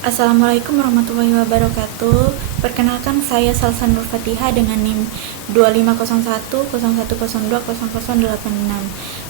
Assalamualaikum warahmatullahi wabarakatuh. Perkenalkan, saya Salsa Nur Fatihah dengan NIM 250101020086.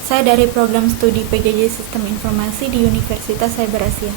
Saya dari program studi PJJ Sistem Informasi di Universitas Cyber Asia.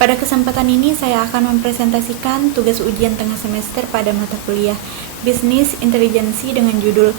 Pada kesempatan ini saya akan mempresentasikan tugas ujian tengah semester pada mata kuliah Bisnis Intelijensi dengan judul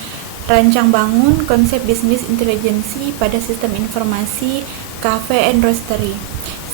Rancang Bangun Konsep Bisnis Intelijensi pada Sistem Informasi Cafe and Roastery.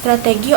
Strategi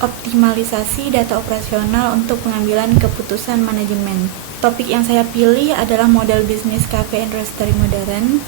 optimalisasi data operasional untuk pengambilan keputusan manajemen. Topik yang saya pilih adalah model bisnis cafe and roastery modern.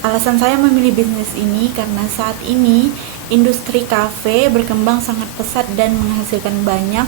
Alasan saya memilih bisnis ini karena saat ini industri kafe berkembang sangat pesat dan menghasilkan banyak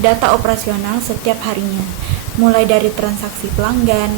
data operasional setiap harinya, mulai dari transaksi pelanggan,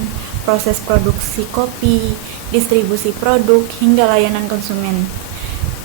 proses produksi kopi, distribusi produk, hingga layanan konsumen.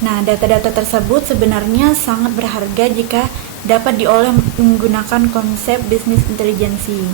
Nah, data-data tersebut sebenarnya sangat berharga jika dapat diolah menggunakan konsep bisnis intelijensi.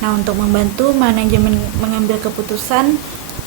Nah, untuk membantu manajemen mengambil keputusan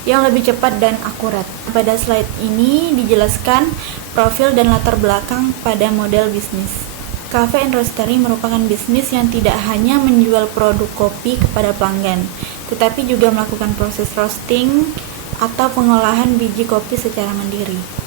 yang lebih cepat dan akurat. Pada slide ini dijelaskan profil dan latar belakang pada model bisnis. Cafe and Roastery merupakan bisnis yang tidak hanya menjual produk kopi kepada pelanggan, tetapi juga melakukan proses roasting atau pengolahan biji kopi secara mandiri.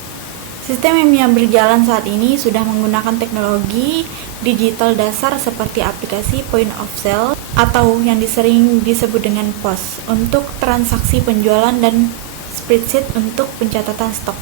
Sistem yang berjalan saat ini sudah menggunakan teknologi digital dasar seperti aplikasi point of sale atau yang sering disebut dengan POS untuk transaksi penjualan dan spreadsheet untuk pencatatan stok.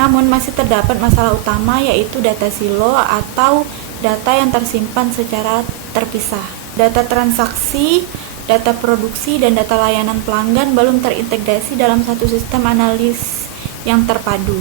Namun masih terdapat masalah utama, yaitu data silo atau data yang tersimpan secara terpisah. Data transaksi, data produksi, dan data layanan pelanggan belum terintegrasi dalam satu sistem analis yang terpadu.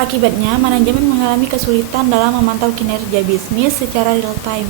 Akibatnya, manajemen mengalami kesulitan dalam memantau kinerja bisnis secara real time,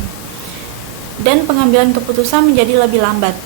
dan pengambilan keputusan menjadi lebih lambat.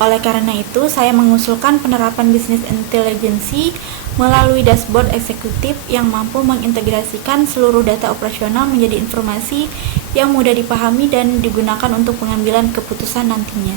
Oleh karena itu, saya mengusulkan penerapan bisnis intelijensi melalui dashboard eksekutif yang mampu mengintegrasikan seluruh data operasional menjadi informasi yang mudah dipahami dan digunakan untuk pengambilan keputusan nantinya.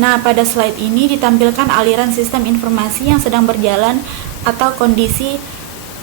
Nah, pada slide ini ditampilkan aliran sistem informasi yang sedang berjalan atau kondisi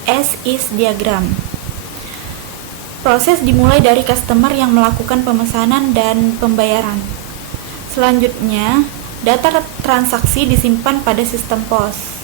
as-is diagram. Proses dimulai dari customer yang melakukan pemesanan dan pembayaran. Selanjutnya, data transaksi disimpan pada sistem POS.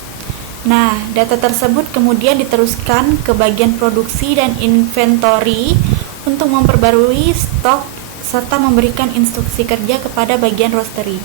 Nah, data tersebut kemudian diteruskan ke bagian produksi dan inventory untuk memperbarui stok serta memberikan instruksi kerja kepada bagian roastery.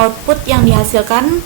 Output yang dihasilkan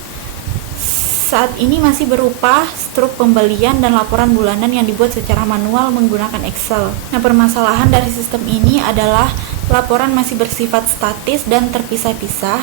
saat ini masih berupa struk pembelian dan laporan bulanan yang dibuat secara manual menggunakan Excel. Nah, permasalahan dari sistem ini adalah laporan masih bersifat statis dan terpisah-pisah.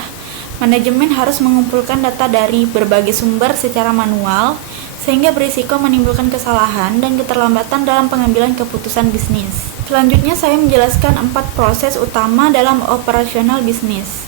Manajemen harus mengumpulkan data dari berbagai sumber secara manual, sehingga berisiko menimbulkan kesalahan dan keterlambatan dalam pengambilan keputusan bisnis. Selanjutnya, saya menjelaskan 4 proses utama dalam operasional bisnis.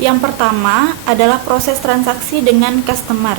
Yang pertama adalah proses transaksi dengan customer.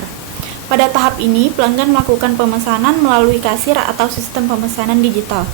Pada tahap ini, pelanggan melakukan pemesanan melalui kasir atau sistem pemesanan digital.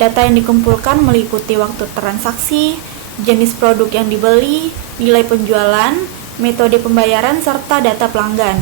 Data yang dikumpulkan meliputi waktu transaksi, jenis produk yang dibeli, nilai penjualan, metode pembayaran, serta data pelanggan.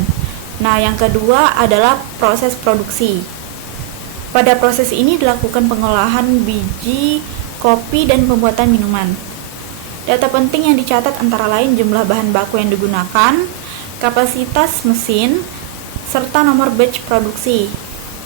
Nah, yang kedua adalah proses produksi. Pada proses ini dilakukan pengolahan biji, kopi, dan pembuatan minuman. Data penting yang dicatat antara lain jumlah bahan baku yang digunakan, kapasitas mesin, serta nomor batch produksi.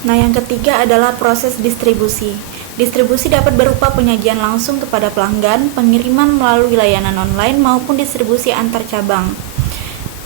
Nah, yang ketiga adalah proses distribusi. Distribusi dapat berupa penyajian langsung kepada pelanggan, pengiriman melalui layanan online, maupun distribusi antar cabang.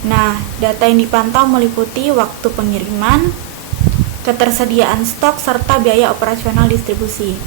Nah, data yang dipantau meliputi waktu pengiriman, ketersediaan stok, serta biaya operasional distribusi.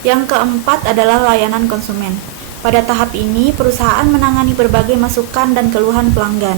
Yang keempat adalah layanan konsumen. Pada tahap ini, perusahaan menangani berbagai masukan dan keluhan pelanggan.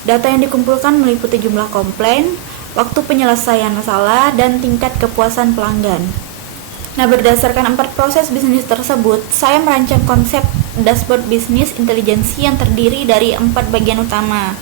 Data yang dikumpulkan meliputi jumlah komplain, waktu penyelesaian masalah, dan tingkat kepuasan pelanggan. Nah, berdasarkan 4 proses bisnis tersebut, saya merancang konsep dashboard bisnis intelijensi yang terdiri dari 4 bagian utama.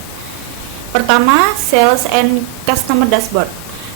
Pertama, Sales and Customer Dashboard.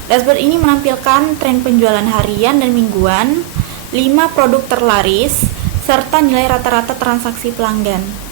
Dashboard ini menampilkan tren penjualan harian dan mingguan, 5 produk terlaris, serta nilai rata-rata transaksi pelanggan.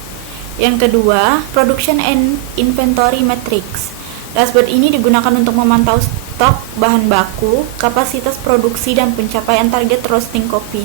Yang kedua, Production and Inventory Matrix. Dashboard ini digunakan untuk memantau stok bahan baku, kapasitas produksi, dan pencapaian target roasting kopi.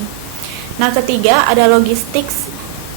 Nah, ketiga ada Logistics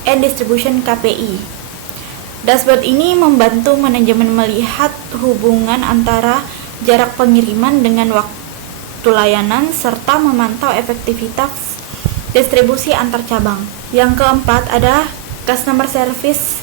and Distribution KPI. Dashboard ini membantu manajemen melihat hubungan antara jarak pengiriman dengan waktu layanan serta memantau efektivitas distribusi antar cabang. Yang keempat ada Customer Service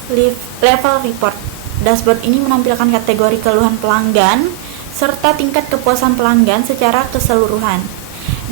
Level Report. Dashboard ini menampilkan kategori keluhan pelanggan serta tingkat kepuasan pelanggan secara keseluruhan.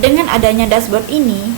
Dengan adanya dashboard ini,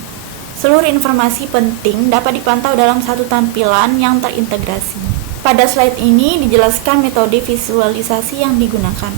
seluruh informasi penting dapat dipantau dalam satu tampilan yang terintegrasi. Pada slide ini dijelaskan metode visualisasi yang digunakan.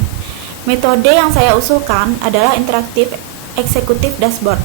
Metode yang saya usulkan adalah Interactive Executive Dashboard.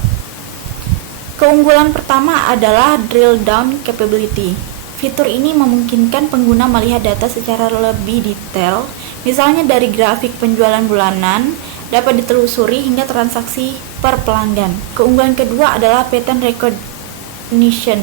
Keunggulan pertama adalah Drill Down Capability. Fitur ini memungkinkan pengguna melihat data secara lebih detail, misalnya dari grafik penjualan bulanan, dapat ditelusuri hingga transaksi per pelanggan. Keunggulan kedua adalah Pattern Recognition.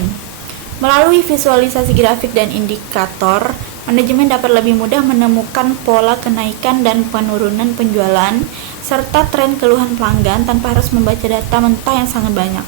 Melalui visualisasi grafik dan indikator, manajemen dapat lebih mudah menemukan pola kenaikan dan penurunan penjualan, serta tren keluhan pelanggan tanpa harus membaca data mentah yang sangat banyak.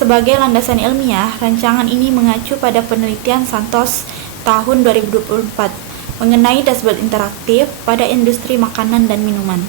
Sebagai landasan ilmiah, rancangan ini mengacu pada penelitian Santos tahun 2024 mengenai dashboard interaktif pada industri makanan dan minuman.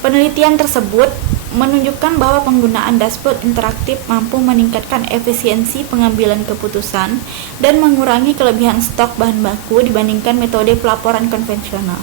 Penelitian tersebut menunjukkan bahwa penggunaan dashboard interaktif mampu meningkatkan efisiensi pengambilan keputusan dan mengurangi kelebihan stok bahan baku dibandingkan metode pelaporan konvensional.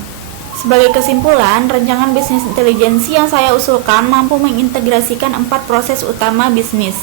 Sebagai kesimpulan, rancangan bisnis intelijensi yang saya usulkan mampu mengintegrasikan 4 proses utama bisnis,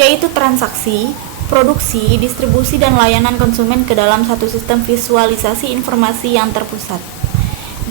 yaitu transaksi, produksi, distribusi, dan layanan konsumen ke dalam satu sistem visualisasi informasi yang terpusat.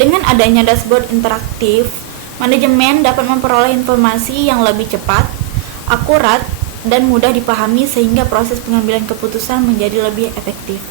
Dengan adanya dashboard interaktif, manajemen dapat memperoleh informasi yang lebih cepat, akurat, dan mudah dipahami sehingga proses pengambilan keputusan menjadi lebih efektif.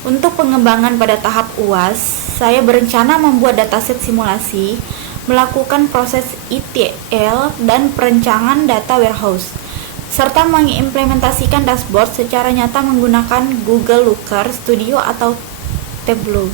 Untuk pengembangan pada tahap UAS, saya berencana membuat dataset simulasi, melakukan proses ETL dan perencanaan data warehouse, serta mengimplementasikan dashboard secara nyata menggunakan Google Looker Studio atau Tableau.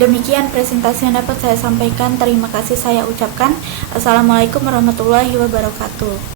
Demikian presentasi yang dapat saya sampaikan. Terima kasih saya ucapkan. Assalamualaikum warahmatullahi wabarakatuh.